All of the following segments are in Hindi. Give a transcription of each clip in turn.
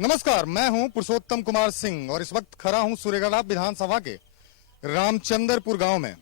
नमस्कार, मैं हूं पुरुषोत्तम कुमार सिंह और इस वक्त खड़ा हूं सूर्यगढ़ा विधानसभा के रामचंद्रपुर गांव में।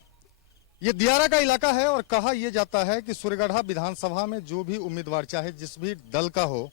ये दियारा का इलाका है और कहा यह जाता है कि सूर्यगढ़ा विधानसभा में जो भी उम्मीदवार चाहे जिस भी दल का हो,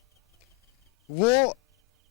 वो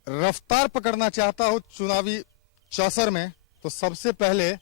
रफ्तार पकड़ना चाहता हो चुनावी चौसर में, तो सबसे पहले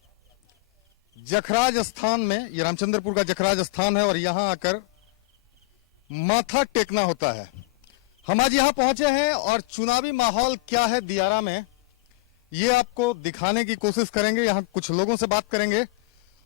जखराज स्थान में, ये रामचंद्रपुर का जखराज स्थान है और यहां आकर माथा टेकना होता है। हम आज यहां पहुंचे हैं और चुनावी माहौल क्या है दियारा में, ये आपको दिखाने की कोशिश करेंगे। यहां कुछ लोगों से बात करेंगे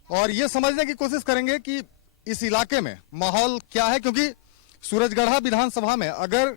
और ये समझने की कोशिश करेंगे कि इस इलाके में माहौल क्या है, क्योंकि सूरजगढ़ा विधानसभा में अगर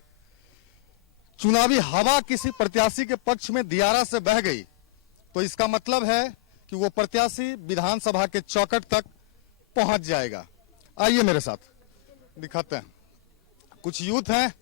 चुनावी हवा किसी प्रत्याशी के पक्ष में दियारा से बह गई तो इसका मतलब है कि वो प्रत्याशी विधानसभा के चौखट तक पहुंच जाएगा। आइए मेरे साथ दिखाते हैं। कुछ यूथ हैं,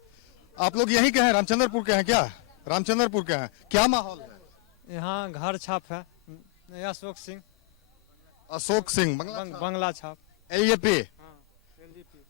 आप लोग यहीं के हैं, रामचंद्रपुर के हैं क्या? रामचंद्रपुर के हैं, क्या माहौल है यहाँ? घर छाप है, अशोक सिंह। अशोक सिंह बंगला छाप, एलजेपी।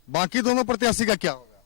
बाकी दोनों प्रत्याशी का क्या होगा?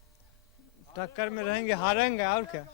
टक्कर में रहेंगे, हारेंगे और क्या।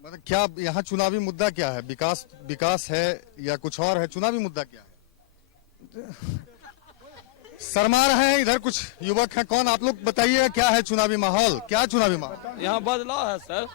मतलब क्या यहाँ चुनावी मुद्दा क्या है? विकास है या कुछ और है? चुनावी मुद्दा क्या है? शर्मा रहे हैं, इधर कुछ युवक हैं। कौन आप लोग बताइए, क्या है चुनावी माहौल? क्या चुनावी माहौल? यहाँ बदलाव है सर,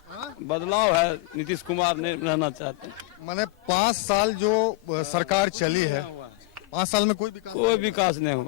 बदलाव है। नीतीश कुमार ने रहना चाहते हैं। मैंने 5 साल जो सरकार चली है, 5 साल में कोई विकास नहीं हुआ।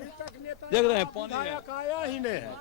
देख रहे हैं पानी है। आया ही नहीं है,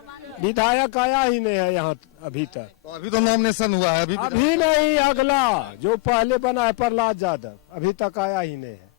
विधायक आया ही नहीं है यहाँ अभी तक। तो अभी तो नॉमिनेशन हुआ है, अभी नहीं, अगला जो पहले बना है प्रहलाद यादव, अभी तक आया ही नहीं है।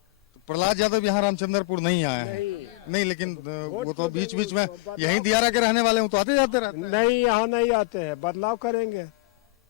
प्रहलाद यादव यहाँ रामचंद्रपुर नहीं आए हैं। नहीं, लेकिन वो तो बीच बीच में यहीं दियारा के रहने वाले हैं, तो आते जाते रहते हैं। नहीं, यहाँ नहीं आते हैं, बदलाव करेंगे।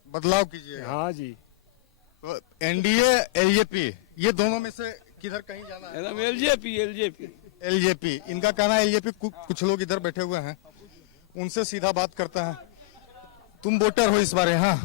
बदलाव कीजिए। हाँ जी। तो एनडीए एलजेपी, ये दोनों में से किधर कहीं जाना है? एकदम एलजेपी। इनका कहना है एलजेपी। कुछ लोग इधर बैठे हुए हैं, उनसे सीधा बात करते हैं। तुम वोटर हो इस बार यहाँ?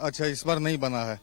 अच्छा, इस बार नहीं बना है।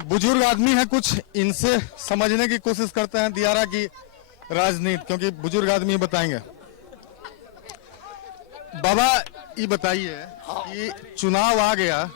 बुजुर्ग आदमी है कुछ, इनसे समझने की कोशिश करते हैं दियारा की राजनीति, क्योंकि बुजुर्ग आदमी बताएंगे। बाबा ये बताइए कि चुनाव आ गया,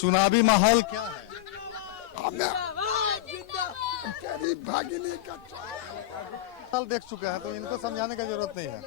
चुनावी माहौल क्या है? साल देख चुके हैं तो इनको समझाने की जरूरत नहीं है।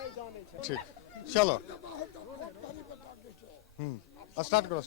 ठीक, चलो स्टार्ट करो।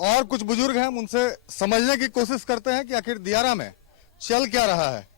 और कुछ बुजुर्ग हैं, हम उनसे समझने की कोशिश करते हैं कि आखिर दियारा में चल क्या रहा है।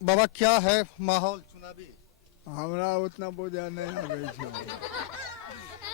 बाबा, क्या है माहौल चुनावी? हमरा उतना बोझा नहीं लगे छे,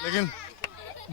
लेकिन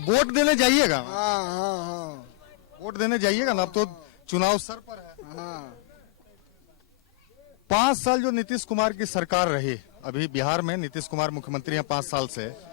वोट देने जाइएगा। हाँ। वोट देने जाइएगा ना, अब तो चुनाव सर पर है। हाँ। 5 साल जो नीतीश कुमार की सरकार रही, अभी बिहार में नीतीश कुमार मुख्यमंत्री हैं 5 साल से।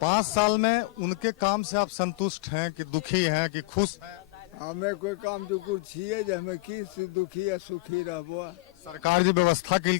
5 साल में उनके काम से आप संतुष्ट हैं कि दुखी हैं कि खुश हैं? हमें कोई काम दुकुर छिए जे हमें की दुखी या सुखी रहबो। सरकार जो व्यवस्था के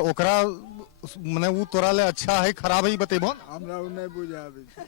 ओकरा मने वो तोरा ले अच्छा है खराब है बतेबो? हमरा उ नहीं बुझाबे छे,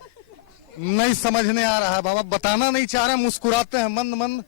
नहीं समझने आ रहा है। बाबा बताना नहीं चाह रहे, मुस्कुराते हैं, मंद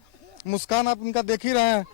मुस्कान आप इनका देख ही रहे हैं।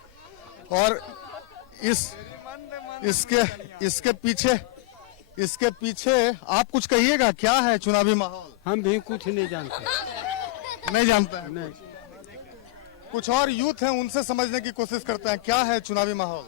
और इसके पीछे आप कुछ कहिएगा, क्या है चुनावी माहौल? हम भी कुछ नहीं जानते। नहीं जानते हैं? नहीं। कुछ और यूथ हैं, उनसे समझने की कोशिश करते हैं, क्या है चुनावी माहौल?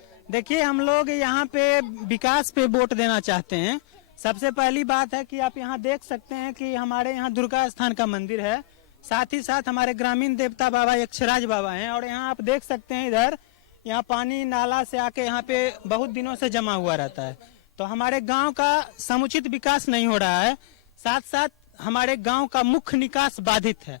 देखिए, हम लोग यहाँ पे विकास पे वोट देना चाहते हैं। सबसे पहली बात है कि आप यहाँ देख सकते हैं कि हमारे यहाँ दुर्गा स्थान का मंदिर है, साथ ही साथ हमारे ग्रामीण देवता बाबा यक्षराज बाबा हैं। और यहाँ आप देख सकते हैं, इधर यहाँ पानी नाला से आके यहाँ पे बहुत दिनों से जमा हुआ रहता है, तो हमारे गांव का समुचित विकास नहीं हो रहा है। साथ साथ हमारे गांव का मुख्य निकास बाधित है।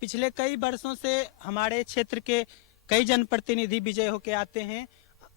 पिछले कई वर्षों से हमारे क्षेत्र के कई जनप्रतिनिधि विजय होके आते हैं,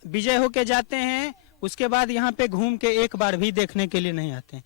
विजय होके जाते हैं, उसके बाद यहाँ पे घूम के एक बार भी देखने के लिए नहीं आते हैं।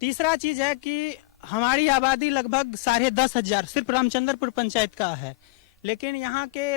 तीसरा चीज है कि हमारी आबादी लगभग 10,500 सिर्फ रामचंद्रपुर पंचायत का है, लेकिन यहाँ के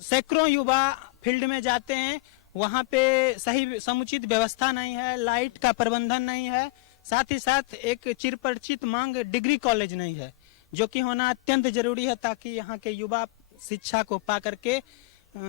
सैकड़ों युवा फील्ड में जाते हैं, वहाँ पे सही समुचित व्यवस्था नहीं है, लाइट का प्रबंधन नहीं है, साथ ही साथ एक चिरपरिचित मांग डिग्री कॉलेज नहीं है। जो कि होना अत्यंत जरूरी है, ताकि यहाँ के युवा शिक्षा को पा करके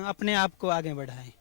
अपने आप को आगे बढ़ाएं।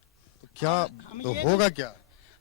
तो क्या तो होगा क्या?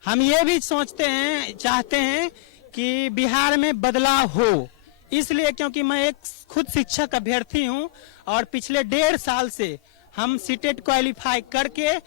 हम ये भी सोचते हैं, चाहते हैं कि बिहार में बदलाव हो, इसलिए क्योंकि मैं एक खुद शिक्षक अभ्यर्थी हूं और पिछले 1.5 साल से हम सीटेट क्वालिफाई करके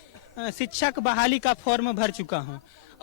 शिक्षक बहाली का फॉर्म भर चुका हूं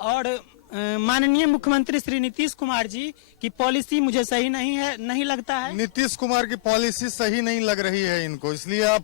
और माननीय मुख्यमंत्री श्री नीतीश कुमार जी की पॉलिसी मुझे सही नहीं लगता है। नीतीश कुमार की पॉलिसी सही नहीं लग रही है इनको, इसलिए आप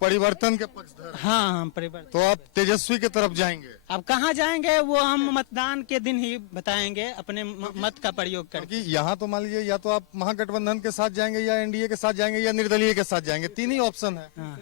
परिवर्तन के पक्षधर हैं। हाँ, परिवर्तन। तो आप तेजस्वी की तरफ जाएंगे? अब कहाँ जाएंगे वो हम मतदान के दिन ही बताएंगे, अपने मत का प्रयोग करके। क्योंकि यहाँ तो मान लीजिए या तो आप महागठबंधन के साथ जाएंगे या एनडीए के साथ जाएंगे या निर्दलीय के साथ जाएंगे, 3 ही ऑप्शन है। हाँ।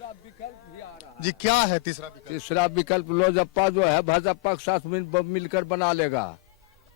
जी क्या है तीसरा विकल्प? तीसरा विकल्प लोजप्पा जो है भाजपा के साथ मिलकर बना लेगा,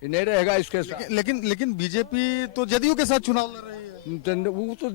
ये नहीं रहेगा इसके साथ। लेकिन बीजेपी तो जदयू के साथ चुनाव लड़ रही है। वो तो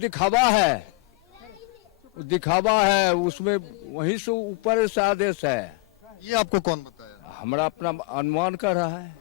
दिखावा है, उसमें वहीं से ऊपर से आदेश है। ये आपको कौन बताया? हमारा अपना अनुमान कर रहा है,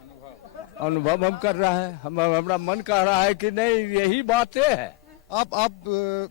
अनुभव हम कर रहा है, हमारा मन कह रहा है कि नहीं यही बातें है। आप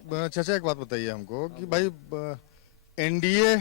चाचा एक बात बताइए हमको कि भाई एनडीए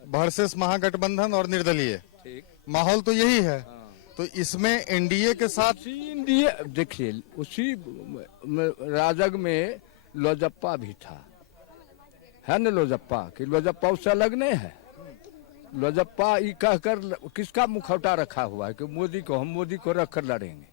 वर्सेस महागठबंधन और निर्दलीय, माहौल तो यही है, तो इसमें एनडीए के साथ एनडीए देखिए, उसी राजग में लोजप्पा भी था, है न लोजप्पा, कि लोजप्पा उससे अलग नहीं है। लोजप्पा ये कहकर किसका मुखौटा रखा हुआ है कि हम मोदी को रखकर लड़ेंगे,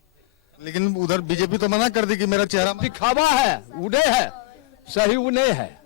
लेकिन उधर बीजेपी तो मना कर दी कि मेरा चेहरा दिखावा है, उड़े है, सही उन्हें है,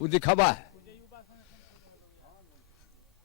वो दिखावा है।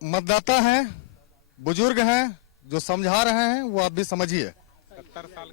मतदाता हैं, बुजुर्ग हैं, जो समझा रहे हैं वो आप भी समझिए।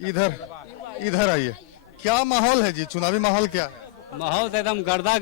इधर आइए, क्या माहौल है जी? चुनावी माहौल क्या है? माहौल तो एकदम गर्दा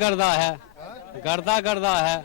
है।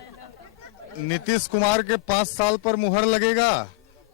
नीतीश कुमार के 5 साल पर मुहर लगेगा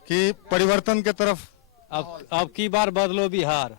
कि परिवर्तन के तरफ? अब की बार बदलो बिहार,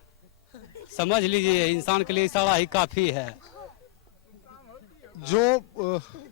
समझ लीजिए, इंसान के लिए इशारा ही काफी है। जो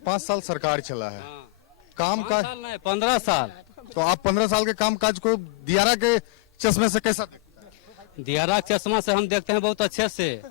5 साल सरकार चला है, काम का 15 साल। तो आप 15 साल के काम काज को दियारा के चश्मे से कैसा देखते हैं? दियारा के चश्मा से हम देखते हैं बहुत अच्छे से,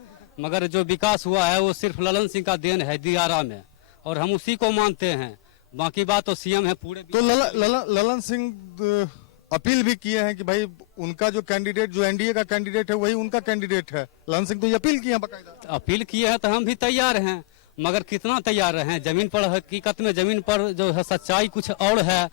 मगर जो विकास हुआ है वो सिर्फ ललन सिंह का देन है दियारा में, और हम उसी को मानते हैं। बाकी बात तो सीएम है पूरे। तो ललन सिंह अपील भी किए हैं कि भाई उनका जो कैंडिडेट, जो एनडीए का कैंडिडेट है वही उनका कैंडिडेट है। ललन सिंह तो ये अपील किए हैं बाकायदा। अपील किए हैं तो हम भी तैयार हैं, मगर कितना तैयार हैं? जमीन पर हकीकत में जमीन पर जो है सच्चाई कुछ और है।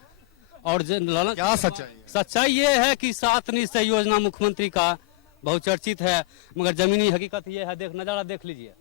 और क्या सच्चाई है? सच्चाई ये है कि 7 निश्चय योजना मुख्यमंत्री का बहुचर्चित है, मगर जमीनी हकीकत ये है, नजारा देख लीजिए,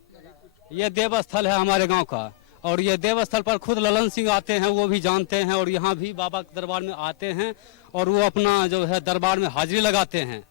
ये देवस्थल है हमारे गांव का, और ये देवस्थल पर खुद ललन सिंह आते हैं, वो भी जानते हैं, और यहाँ भी बाबा के दरबार में आते हैं और वो अपना जो है दरबार में हाजिरी लगाते हैं,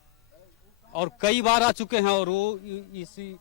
और कई बार आ चुके हैं। और वो इसी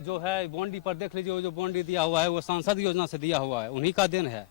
जो है बॉन्डी पर देख लीजिए, वो जो बॉन्डी दिया हुआ है वो सांसद योजना से दिया हुआ है, उन्हीं का देन है।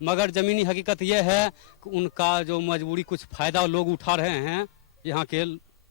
मगर जमीनी हकीकत यह है कि उनका जो मजबूरी कुछ फायदा लोग उठा रहे हैं, यहाँ के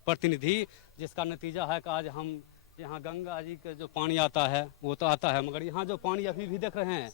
प्रतिनिधि, जिसका नतीजा है कि आज हम यहाँ गंगा जी का जो पानी आता है वो तो आता है, मगर यहाँ जो पानी अभी भी देख रहे हैं,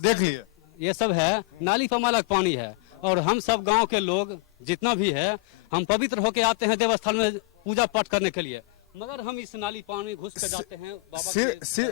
देख लिए, ये सब है नाली पमालक पानी है। और हम सब गांव के लोग जितना भी है, हम पवित्र होके आते हैं देवस्थल में पूजा पाठ करने के लिए, मगर हम इस नाली पानी घुस के जाते हैं।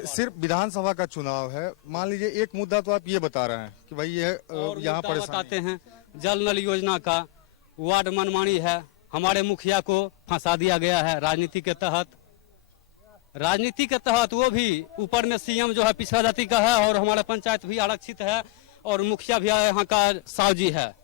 सिर्फ विधानसभा का चुनाव है, मान लीजिए एक मुद्दा तो आप ये बता रहे हैं कि भाई ये यहाँ पर बताते हैं जल नल योजना का वार्ड मनमानी है, हमारे मुखिया को फंसा दिया गया है राजनीति के तहत, वो भी ऊपर में सीएम जो है पिछड़ा जाति का है, और हमारा पंचायत भी आरक्षित है, और मुखिया भी यहाँ का सावजी है।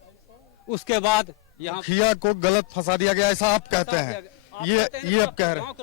उसके बाद यहाँ मुखिया को गलत फंसा दिया गया, ऐसा आप कहते हैं? ये आप कह रहे हैं,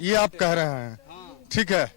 ये आप कह रहे हैं, ठीक है।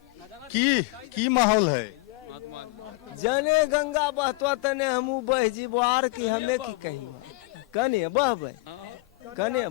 की माहौल है? जने गंगा बहतो तने हमू बह जीवार की हमें की कही कने बहबे कने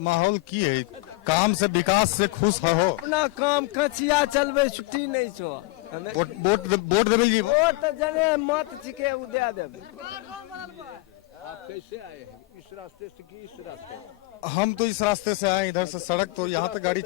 माहौल की है? काम से विकास से खुश हो? अपना काम कचिया चलबे छुट्टी नहीं छो। वोट देबे जी? वोट जने मत छिके उ दे देबे। आप कैसे आए हैं? इस रास्ते से कि इस रास्ते? हम तो इस रास्ते से आए, इधर से सड़क तो यहाँ तक गाड़ी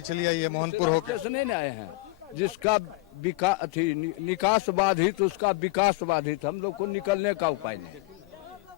चली आई है मोहनपुर होकर। से नहीं आए हैं, जिसका निकास बाधित उसका विकास बाधित, हम लोग को निकलने का उपाय नहीं।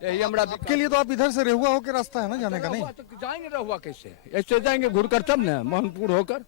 यही हमारा के लिए तो आप इधर से रेहुआ होकर रास्ता है ना जाने का? नहीं तो जाएंगे रहुआ कैसे? ऐसे जाएंगे घुर कर, तब ना मोहनपुर होकर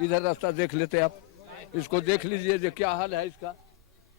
इधर रास्ता देख लेते आप। इसको देख लीजिए जो क्या हाल है इसका।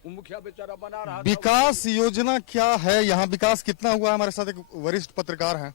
वो मुखिया बेचारा बना रहा था। विकास योजना क्या है यहाँ, विकास कितना हुआ है? हमारे साथ एक वरिष्ठ पत्रकार हैं,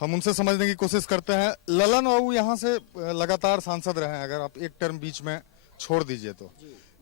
हम उनसे समझने की कोशिश करते हैं। ललन बाबू यहाँ से लगातार सांसद रहे हैं, अगर आप एक टर्म बीच में छोड़ दीजिए तो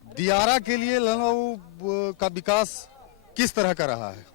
दियारा के लिए ललन बाबू का विकास किस तरह का रहा है?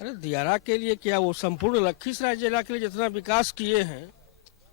अरे दियारा के लिए क्या, वो संपूर्ण लखीसराय जिला के लिए जितना विकास किए हैं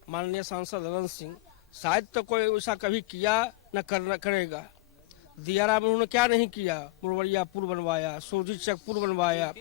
माननीय सांसद ललन सिंह, शायद तो कोई ऐसा कभी किया न करेगा। दियारा में उन्होंने क्या नहीं किया, मुरवरिया पुल बनवाया, सोजी चक पुल बनवाया,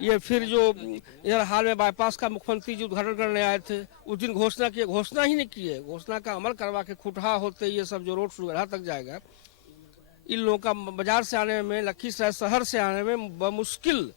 ये फिर जो इधर हाल में बाईपास का मुख्यमंत्री जी उद्घाटन करने आए थे उस दिन घोषणा किए, घोषणा ही नहीं किए, घोषणा का अमल करवा के खुटहा होते ये सब जो रोड सुरगढ़ा तक जाएगा, इन लोगों का बाजार से आने में, लखीसराय शहर से आने में बमुश्किल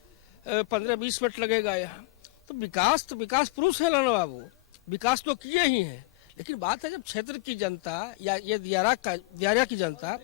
15-20 मिनट लगेगा यहाँ। तो विकास पुरुष है ललन बाबू, विकास तो किए ही हैं, लेकिन बात है जब क्षेत्र की जनता या ये दियारा की जनता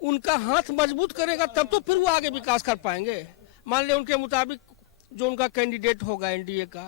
उनका हाथ मजबूत करेगा तब तो फिर वो आगे विकास कर पाएंगे। मान लिया उनके मुताबिक जो उनका कैंडिडेट होगा एनडीए का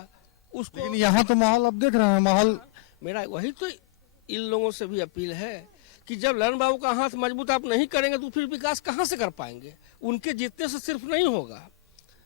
उसको, लेकिन यहाँ तो माहौल अब देख रहे हैं, माहौल मेरा वही तो इन लोगों से भी अपील है कि जब ललन बाबू का हाथ मजबूत आप नहीं करेंगे तो फिर विकास कहाँ से कर पाएंगे? उनके जीतने से सिर्फ नहीं होगा,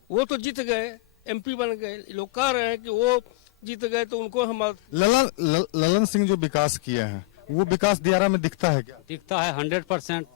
वो तो जीत गए, एमपी बन गए, लोग कह रहे हैं कि वो जीत गए तो उनको हम ललन सिंह जो विकास किए हैं वो विकास दियारा में दिखता है क्या? दिखता है 100%।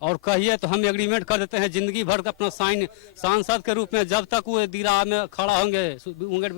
और कहिए तो हम एग्रीमेंट कर देते हैं जिंदगी भर का अपना साइन सांसद के रूप में, जब तक वो दियारा में खड़ा होंगे मुंगेर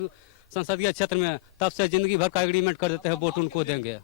संसदीय क्षेत्र में, तब से जिंदगी भर का एग्रीमेंट कर देते हैं, वोट उनको देंगे।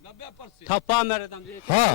ठप्पा मेरे दम हाँ।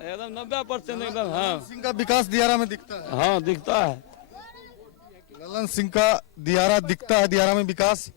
एकदम 90% एकदम। हाँ सिंह का विकास दियारा में दिखता है। हाँ दिखता है, ललन सिंह का दियारा दिखता है, दियारा में विकास।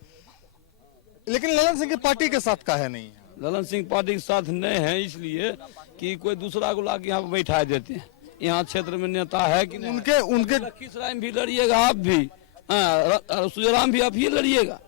लेकिन ललन सिंह की पार्टी के साथ का है नहीं है। ललन सिंह पार्टी के साथ नहीं है इसलिए कि कोई दूसरा को लाके यहाँ पे बैठा देते हैं। यहाँ क्षेत्र में नेता है कि नहीं? उनके लखीसराय में भी लड़िएगा आप भी, हाँ सुजराम भी आप ही लड़िएगा,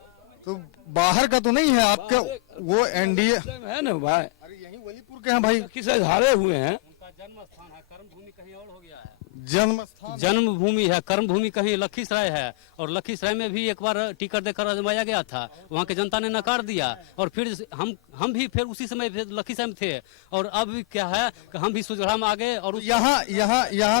तो बाहर का तो नहीं है आपके, वो एनडीए है ना भाई। अरे यही वलीपुर के हैं भाई, लखीसराय हारे हुए हैं। जन्म स्थान है, कर्म भूमि कहीं और हो गया है। जन्म स्थान जन्मभूमि है, कर्म भूमि कहीं लखीसराय है। और लखीसराय में भी एक बार टिकट देकर आजमाया गया था, वहाँ के जनता ने नकार दिया, और फिर हम भी फिर उसी समय लखीसराय में थे। और अब भी क्या है कि हम भी सुजड़ा में आ गए। और यहाँ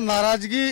नाराजगी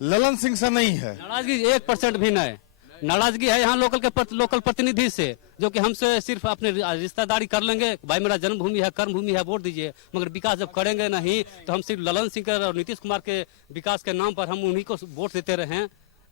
ललन सिंह से नहीं है, नाराजगी 1% भी नहीं। नाराजगी है यहाँ लोकल प्रतिनिधि से, जो कि हमसे सिर्फ अपने रिश्तेदारी कर लेंगे, भाई मेरा जन्मभूमि है, कर्म भूमि है, वोट दीजिए। मगर विकास जब करेंगे नहीं तो हम सिर्फ ललन सिंह और नीतीश कुमार के विकास के नाम पर हम उन्हीं को वोट देते रहे।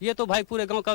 ये तो भाई पूरे गांव का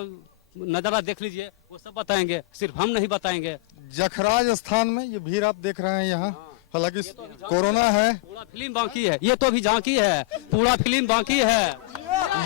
नजारा देख लीजिए, वो सब बताएंगे, सिर्फ हम नहीं बताएंगे। जखराज स्थान में ये भीड़ आप देख रहे हैं यहाँ, हालांकि कोरोना है, पूरा फिल्म बाकी है, ये तो अभी झांकी है, पूरा फिल्म बाकी है,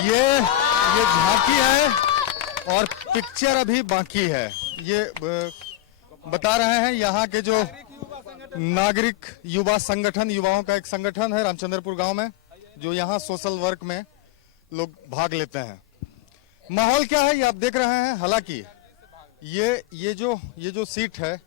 ये झांकी है और पिक्चर अभी बाकी है। ये बता रहे हैं यहाँ के जो नागरिक युवा संगठन, युवाओं का एक संगठन है रामचंद्रपुर गांव में, जो यहाँ सोशल वर्क में लोग भाग लेते हैं। माहौल क्या है ये आप देख रहे हैं। हालांकि ये जो सीट है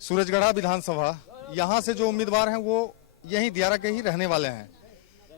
सूरजगढ़ा विधानसभा, यहाँ से जो उम्मीदवार हैं वो यहीं दियारा के ही रहने वाले हैं,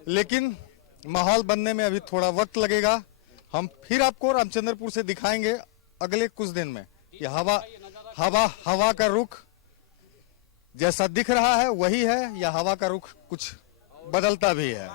लेकिन माहौल बनने में अभी थोड़ा वक्त लगेगा। हम फिर आपको रामचंद्रपुर से दिखाएंगे अगले कुछ दिन में कि हवा का रुख जैसा दिख रहा है वही है, या हवा का रुख कुछ बदलता भी है।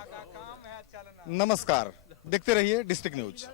नमस्कार, देखते रहिए डिस्ट्रिक्ट न्यूज।